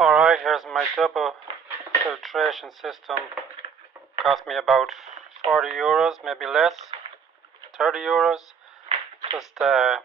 Alright, here's my double filtration system. Cost me about 40 euros, maybe less, 30 euros. Just stapled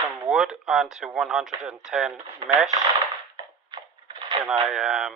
some wood onto 110 mesh. Then I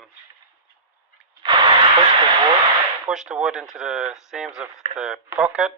push the wood into the seams of the bucket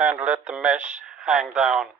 and let the mesh hang down,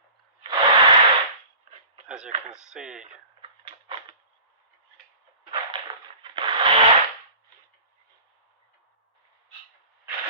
as you can see.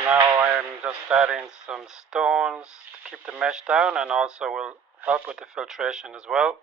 Now I'm just adding some stones to keep the mesh down, and also will help with the filtration as well.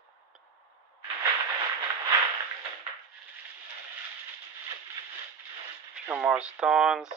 A few more stones.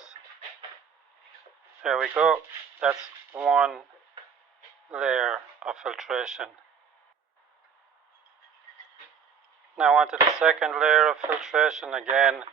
There we go. That's one layer of filtration. Now onto the second layer of filtration. Again,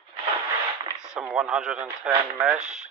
some 110 mesh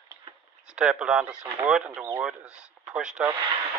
stapled onto some wood, and the wood is pushed up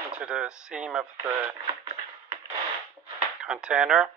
into the seam of the container.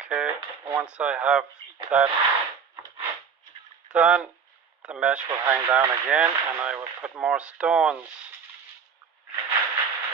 Okay, once I have that done, the mesh will hang down again, and I will put more stones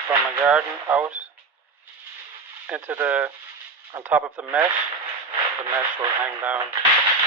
from my garden out on top of the mesh. The mesh will hang down,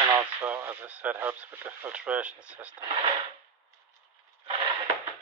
and also, as I said, helps with the filtration system.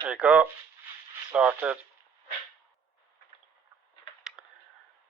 There you go, sorted.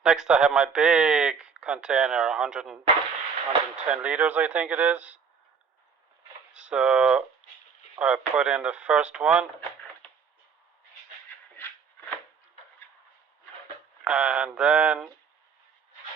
Next I have my big container, 110 liters I think it is. So I put in the first one, and then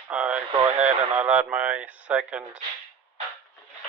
I go ahead and I'll add my second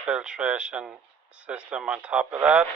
filtration system on top of that,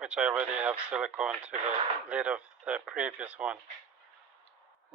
which I already have silicone to the lid of the previous one.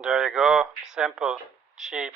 There you go, simple, cheap.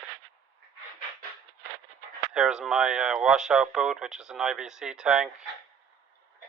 Here's my washout boot, which is an IBC tank.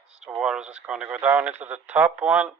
So the water is just going to go down into the top one,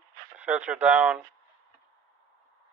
filter down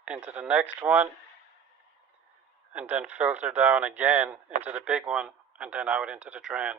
into the next one, and then filter down again into the big one, and then out into the drain.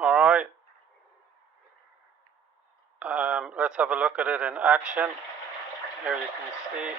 Alright, let's have a look at it in action. Here you can see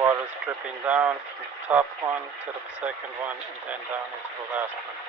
water's dripping down from the top one to the second one, and then down into the last one.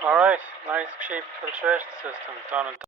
Alright, nice cheap filtration system done and done.